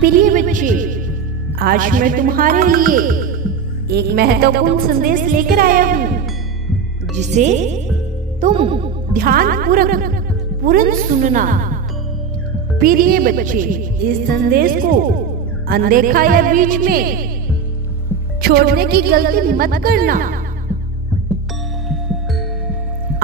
प्रिय बच्चे, आज मैं तुम्हारे लिए एक महत्वपूर्ण संदेश लेकर आया हूँ जिसे तुम ध्यानपूर्वक सुनना। प्रिय बच्चे, इस संदेश को अनदेखा या बीच में छोड़ने की गलती मत करना।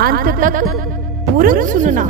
अंत तक पूर्ण सुनना।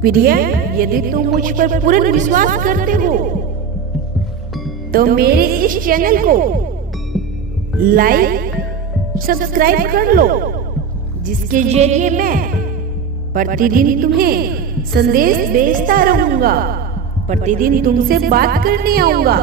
प्रिय, यदि तुम मुझ पर पूर्ण विश्वास करते हो तो मेरे इस चैनल को लाइक सब्सक्राइब कर लो, जिसके जरिए मैं प्रतिदिन तुम्हें संदेश भेजता रहूंगा, प्रतिदिन तुमसे बात करने आऊंगा।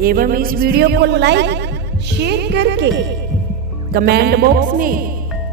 एवं इस वीडियो को लाइक शेयर करके कमेंट बॉक्स में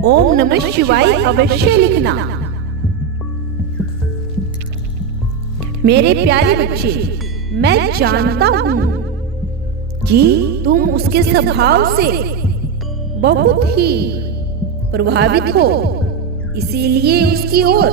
ओम नमः शिवाय अवश्य लिखना। मेरे प्यारे बच्चे, मैं जानता हूँ कि तुम उसके स्वभाव से बहुत ही प्रभावित हो, इसीलिए उसकी ओर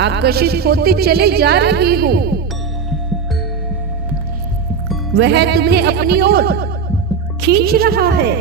आकर्षित होते चले जा रही हो। वह तुम्हें अपनी ओर खींच रहा है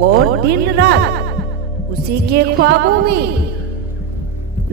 और दिन रात उसी के ख्वाबों में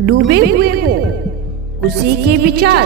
डूबे हुए हो। उसी के विचार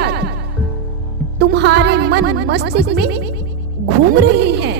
तुम्हारे मन मस्तिष्क में घूम रहे हैं,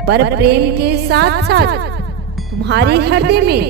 पर प्रेम के साथ साथ तुम्हारे हृदय में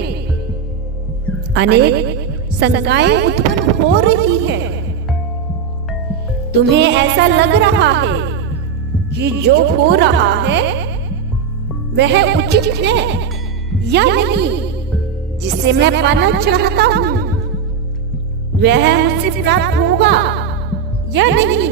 अनेक शंकाएं उत्पन्न हो रही है। तुम्हें ऐसा लग रहा है कि जो हो रहा है वह उचित है या नहीं, जिसे मैं पाना चाहता हूँ वह मुझसे प्राप्त होगा या नहीं।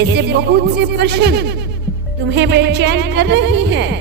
ऐसे बहुत से प्रश्न तुम्हें बेचैन कर रहे हैं।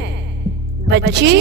बच्चे,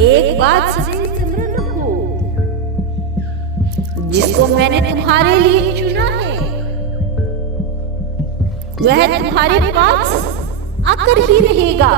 एक बात सदैव स्मरण रखो, जिसको मैंने तुम्हारे लिए चुना है वह तुम्हारे पास आकर ही रहेगा।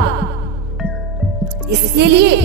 इसके लिए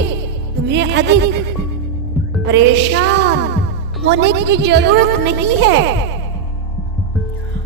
तुम्हें अधिक परेशान होने की जरूरत नहीं है।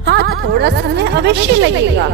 हाँ, थोड़ा समय अवश्य लगेगा,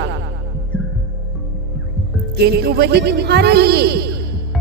किंतु वही तुम्हारे लिए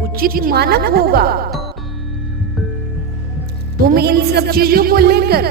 उचित मानक होगा। तुम इन सब चीजों को लेकर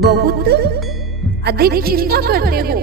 बहुत अधिक चिंता करते हो।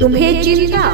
तुम्हें चिंता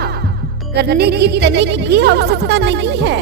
करने की तनिक भी आवश्यकता नहीं है।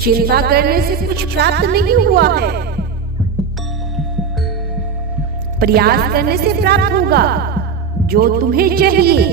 चिंता करने से कुछ प्राप्त नहीं हुआ है, प्रयास करने से प्राप्त होगा जो तुम्हें चाहिए।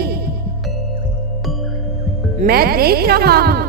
मैं देख रहा हूं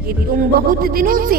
कि तुम बहुत दिनों से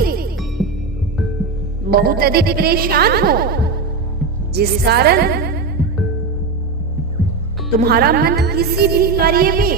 बहुत अधिक परेशान हो, जिस कारण तुम्हारा मन किसी भी कार्य में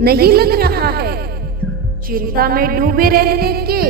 नहीं लग रहा है। चिंता में डूबे रहने के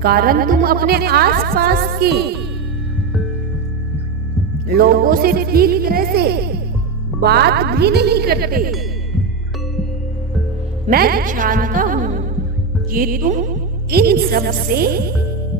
कारण तुम अपने आसपास के लोगों से ठीक तरह से बात भी नहीं करते। मैं जानता हूं कि तुम इन सब से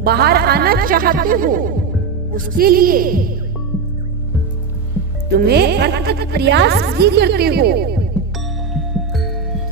बाहर आना चाहते हो। उसके लिए तुम्हें अथक प्रयास भी करते हो,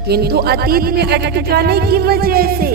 किंतु अतीत में अटक जाने की वजह से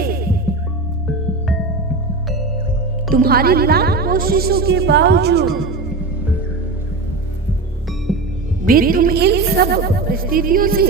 तुम्हारी लाख कोशिशों के बावजूद भी तुम इन सब परिस्थितियों से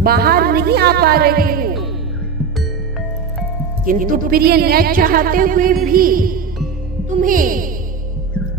बाहर नहीं आ पा रहे हो। किंतु प्रिय, न चाहते हुए भी तुम्हें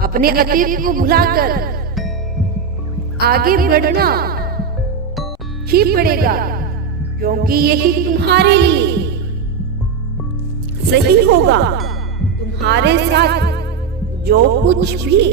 अपने अतीत को भुलाकर आगे बढ़ना ही पड़ेगा, क्योंकि यही तुम्हारे लिए सही होगा। तुम्हारे साथ जो कुछ भी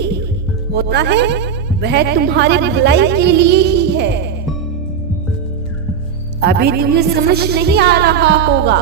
होता है वह तुम्हारी भलाई के लिए ही है। अभी तुम्हें समझ नहीं आ रहा होगा।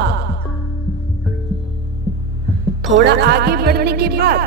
थोड़ा आगे बढ़ने के बाद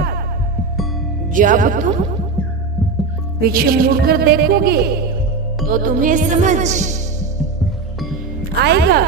जब तुम पीछे मुड़कर देखोगे तो तुम्हें समझ आएगा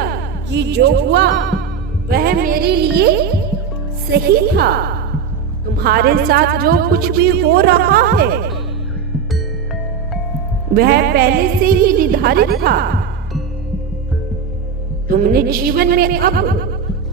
कि जो हुआ वह मेरे ये सही था। तुम्हारे साथ जो कुछ भी हो रहा है वह पहले से ही निर्धारित था। तुमने जीवन में अब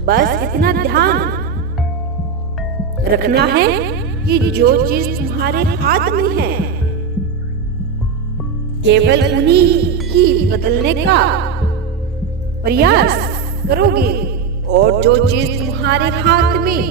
बस इतना ध्यान रखना है कि जो चीज तुम्हारे हाथ में है केवल उन्हीं ही बदलने का प्रयास करोगे, और जो चीज तुम्हारे हाथ में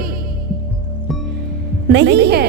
नहीं है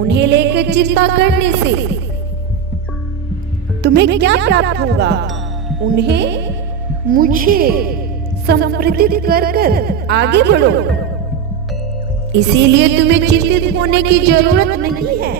उन्हें लेकर चिंता करने से तुम्हें क्या प्राप्त होगा? उन्हें मुझे समर्पित कर कर आगे बढ़ो। इसीलिए तुम्हें चिंतित होने की जरूरत नहीं है।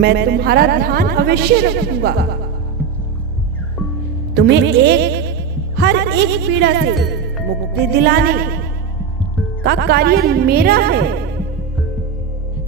मैं तुम्हारा ध्यान अवश्य रखूंगा। तुम्हें हर एक पीड़ा से मुक्ति दिलाने का कार्य मेरा है।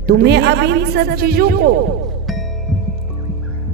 तुम्हें अब इन सब चीजों को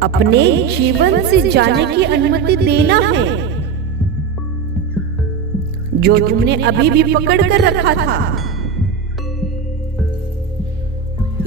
अपने जीवन से जाने की अनुमति देना है जो तुमने अभी भी पकड़ कर रखा था।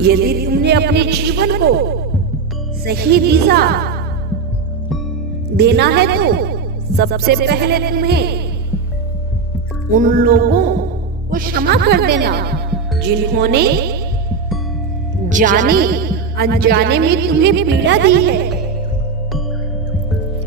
यदि तुमने अपने जीवन को सही दिशा देना है तो सबसे पहले तुम्हें उन लोगों को क्षमा कर देना जिन्होंने जाने अनजाने में तुम्हें पीड़ा दी है।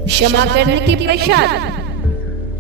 क्षमा करने के पश्चात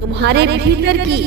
तुम्हारे भीतर की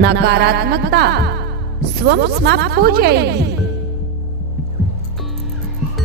नकारात्मकता स्वयं समाप्त हो जाएगी।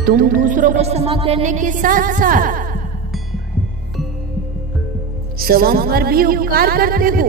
तुम दूसरों को क्षमा करने के साथ साथ स्वयं पर भी उपकार करते हो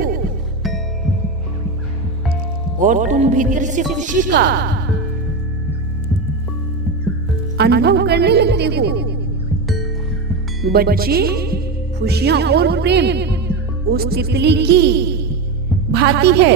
और तुम भीतर से खुशी का अनुभव करने लगते हो। बच्चे खुशियां और प्रेम उस तितली की भांति है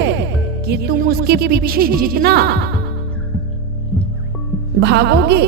कि तुम उसके पीछे जितना भागोगे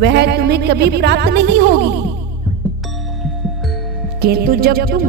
वह तुम्हें कभी प्राप्त नहीं होगी। किंतु जब तुम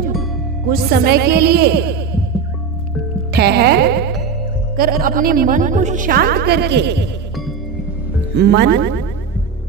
कुछ समय के लिए ठहर कर अपने मन को शांत करके मन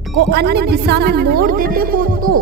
को अन्य दिशा में मोड़ देते हो तो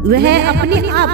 वह अपने आप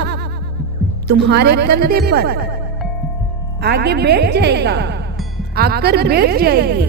तुम्हारे कंधे पर आगे बैठ जाएगा, आकर बैठ जाएगी।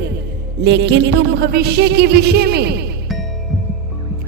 लेकिन तुम भविष्य के विषय में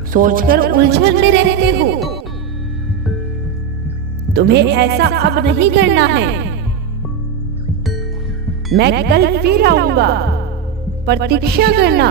सोचकर उलझन में रहते हो। तुम्हें ऐसा अब नहीं करना है। मैं कल फिर आऊंगा, प्रतीक्षा करना।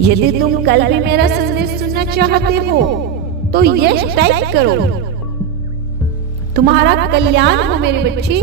यदि तुम कल भी मेरा संदेश सुनना चाहते हो तो यस टाइप करो। तुम्हारा कल्याण हो मेरे बच्चे,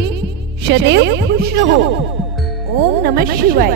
सदैव खुश रहो। ओम नमः शिवाय।